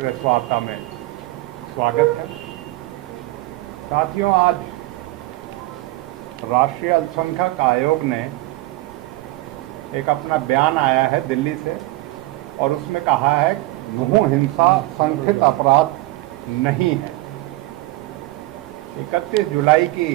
Press वार्ता में स्वागत है। साथियों, आज राष्ट्रीय अल्पसंख्यक आयोग ने एक अपना बयान आया है दिल्ली से और उसमें कहा है नूह हिंसा संगठित अपराध नहीं है। 31 जुलाई की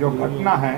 जो घटना है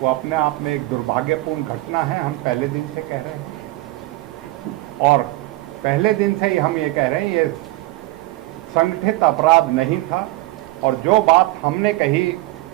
वो अपने आप में एक दुर्भाग्यपूर्ण घटना है। हम पहले दिन से कह रहे हैं और पहले दिन से ही हम ये कह रहे हैं ये संगठित अपराध नहीं था। और जो बात हमने कही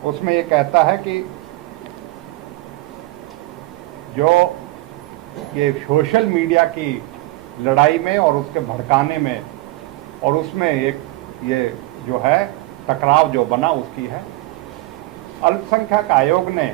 उसमें ये कहता है कि जो ये सोशल मीडिया की लड़ाई में और उसके भड़काने में और उसमें एक ये जो है टकराव जो बना उसकी है। अल्पसंख्यक आयोग ने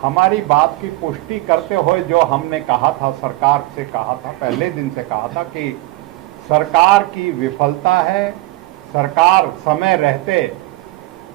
हमारी बात की पुष्टि करते हुए जो हमने कहा था, सरकार से कहा था, पहले दिन से कहा था कि सरकार की विफलता है। सरकार समय रहते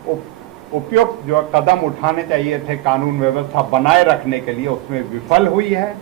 उपयुक्त जो कदम उठाने चाहिए थे कानून व्यवस्था बनाए रखने के लिए, उसमें विफल हुई है।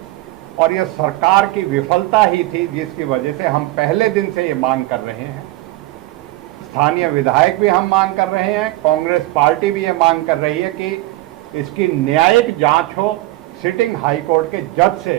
और यह सरकार की विफलता ही थी जिसकी वजह से हम पहले दिन से ये मांग कर रहे हैं। स्थानीय विधायक भी हम मांग कर रहे हैं, कांग्रेस पार्टी भी ये मांग कर रही है कि इसकी न्यायिक जांच हो सिटिंग हाई कोर्ट के जज से।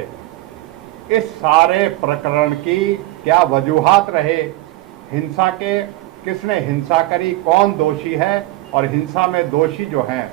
इस सारे प्रकरण की क्या वजूहात रहे, हिंसा के किसने हिंसा करी, कौन दोषी है और हिंसा में दोषी जो हैं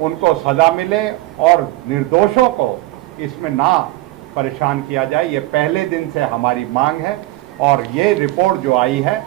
उनको सजा मिले और निर्दोषों को इसमें ना परेशान किया जाए। ये पहले दिन से हमारी मांग है और ये रिपोर्ट जो आई है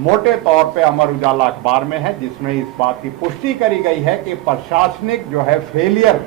मोटे तौर पे अमर उजाला अखबार में है, जिसमें इस बात की पुष्टि करी गई है कि प्रशासनिक जो है फेलियर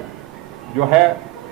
जो है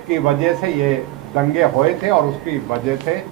की वजह से ये दंगे हुए थे। और उसकी वजह से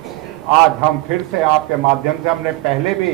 आज हम फिर से आपके माध्यम से, हमने पहले भी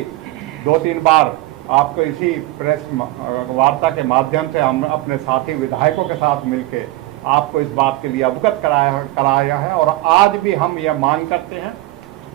2-3 बार आपको इसी प्रेस वार्ता के माध्यम से हम अपने साथी विधायकों के साथ मिलके आपको इस बात के लिए अवगत कराया है। और आज भी हम यह मांग करते हैं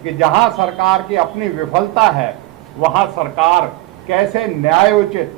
कि जहां सरकार की अपनी विफलता है वहां सरकार कैसे न्यायोचित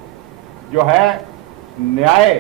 जो है न्याय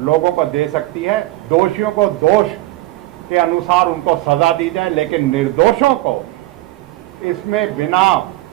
लोगों को दे सकती है। दोषियों को दोष के अनुसार उनको सजा दी जाए, लेकिन निर्दोषों को इसमें बिना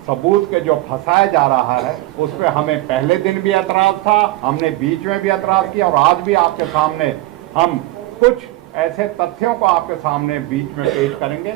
सबूत के जो फंसाया जा रहा है उस पर हमें पहले दिन भी एतराज था, हमने बीच में भी एतराज किया और आज भी आपके सामने हम कुछ ऐसे तथ्यों को आपके सामने बीच में पेश करेंगे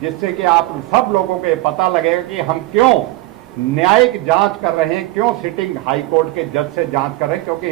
जिससे कि आप सब लोगों को ये पता लगेगा कि हम क्यों न्यायिक जांच कर रहे हैं, क्यों सिटिंग हाई कोर्ट के जज से जांच कर रहे हैं। क्योंकि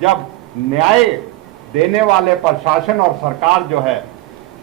जब न्याय देने वाले प्रशासन और सरकार जो है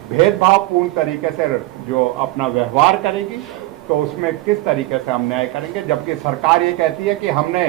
भेदभावपूर्ण तरीके से जो अपना व्यवहार करेगी तो उसमें किस तरीके से हम न्याय करेंगे। जबकि सरकार ये कहती है कि हमने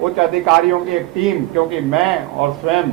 उच्च अधिकारियों की एक टीम, क्योंकि मैं और स्वयं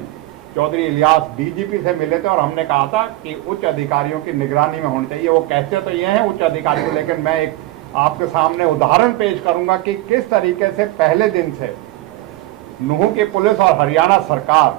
चौधरी इलियास डीजीपी से मिले थे और हमने कहा था कि उच्च अधिकारियों की निगरानी में होनी चाहिए। वो कहते तो ये हैं उच्च अधिकारी को, लेकिन मैं एक आपके सामने उदाहरण पेश करूंगा कि किस तरीके से पहले दिन से नूह की पुलिस और हरियाणा सरकार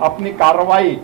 अपनी कार्रवाई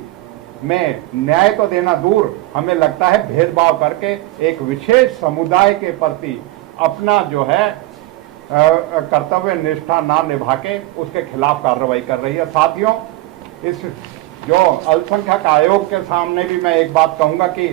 में न्याय तो देना दूर, हमें लगता है भेदभाव करके एक विशेष समुदाय के प्रति अपना जो है कर्तव्य निष्ठा ना निभा के उसके खिलाफ कार्रवाई कर रही है। साथियों, इस जो अल्पसंख्यक आयोग के सामने भी मैं एक बात कहूंगा कि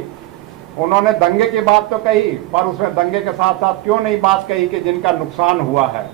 उन्होंने दंगे की बात तो कही, पर उसमें दंगे के साथ साथ क्यों नहीं बात कही कि जिनका नुकसान हुआ है,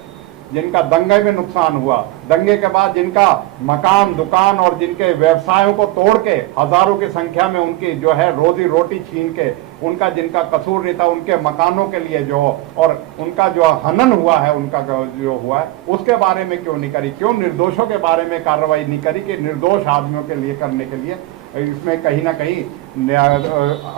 जिनका दंगे में नुकसान हुआ, दंगे के बाद जिनका मकान दुकान और जिनके व्यवसायों को तोड़ के हजारों की संख्या में उनकी जो है रोजी रोटी छीन के उनका जिनका कसूर नहीं था उनके मकानों के लिए जो और उनका जो हनन हुआ है, उनका जो हुआ है उसके बारे में क्यों नहीं करी, क्यों निर्दोषों के बारे में कार्रवाई नहीं करी कि निर्दोष आदमियों के लिए करने के लिए इसमें कहीं ना कहीं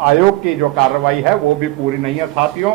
आयोग की जो कार्रवाई है वो भी पूरी नहीं है। साथियों,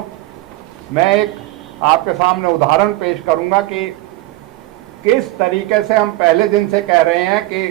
मैं एक आपके सामने उदाहरण पेश करूंगा कि किस तरीके से हम पहले दिन से कह रहे हैं कि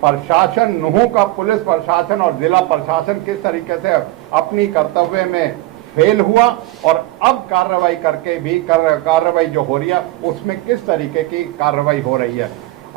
प्रशासन, नूह का पुलिस प्रशासन और जिला प्रशासन किस तरीके से अपनी कर्तव्य में फेल हुआ और अब कार्रवाई करके भी कार्रवाई जो हो रही है उसमें किस तरीके की कार्रवाई हो रही है।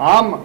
आम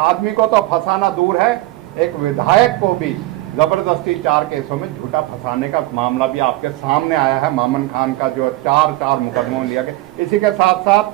आदमी को तो फंसाना दूर है, एक विधायक को भी जबरदस्ती 4 केसों में झूठा फंसाने का मामला भी आपके सामने आया है। मामन खान का जो 4 मुकदमों में लिया गया। इसी के साथ साथ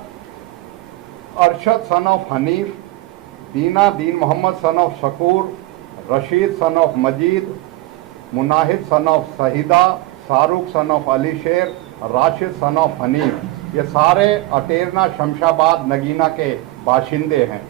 अरशद सन of Hanif, Deen Mohammad son of Shakoor, Rashid son of Majeed, Munahid son of Shahida, Shahrukh son of Ali Sher, Rashid sun of Hanif, ये सारे अटेरना शमशाबाद नगीना के बाशिंदे हैं।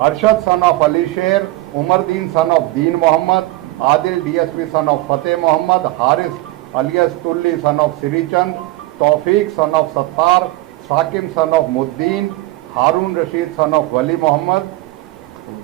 अरशद सन ऑफ अली शेर, Umardeen son of Deen Mohammad, Adil DSP son of Fateh Mohammad, Haris alias Tulli son of Shrichand, Taufiq son of Sattar, Sakim son of Muddin, Haroon Rashid son of Wali Mohammad,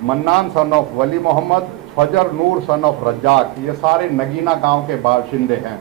Mannan son of Wali Mohammad, Fazar Noor son of Razzaq, ये सारे नगीना गांव के बाशिंदे हैं।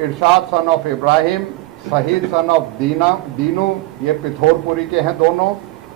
इरशाद सन ऑफ इब्राहिम, शहीद सन ऑफ दीनू, ये पिथौरपुरी के हैं दोनों।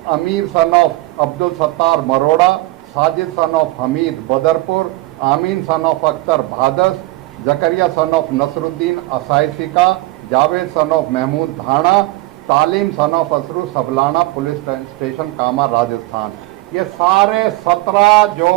Amir son of Abdul Sattar Maroda, Sajid son of Hamid Badarpur, Amin son of Akhtar Bhadas, Zakariya son of Nasruddin असाइसिका, Javed son of Mahmood Dhana, Talim son of Asru Sablana police station Kama Rajasthan. ये सारे 17 जो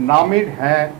नामित हैं,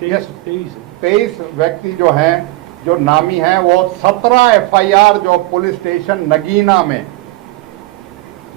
23 व्यक्ति जो हैं, जो नामी हैं, वो 17 एफआईआर जो पुलिस स्टेशन नगीना में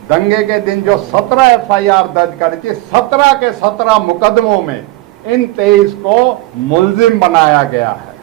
दंगे के दिन जो 17 एफआईआर दर्ज करी थी, 17 के 17 मुकदमों में इन 23 को मुल्जिम बनाया गया है।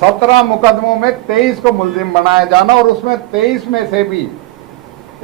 17 मुकदमों में 23 को मुल्जिम बनाया जाना, और उसमें 23 में से भी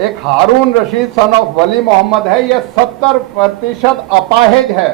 एक हारून रशीद सन ऑफ वली मोहम्मद है, ये 70% अपाहिज है,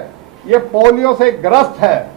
ये पोलियो से ग्रस्त है,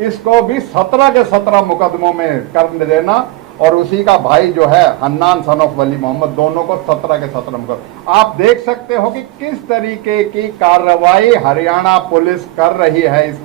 इसको भी 17 के 17 मुकदमों में कर देना, और उसी का भाई जो है हन्नान सन ऑफ वली मोहम्मद, दोनों को 17 के 17 मुकदमे। आप देख सकते हो कि किस तरीके की कार्रवाई हरियाणा पुलिस कर रही है, इस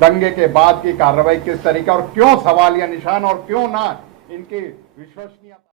दंगे के बाद की कार्रवाई किस तरीके, और क्यों सवालिया निशान, और क्यों ना इनकी विश्वसनीयता।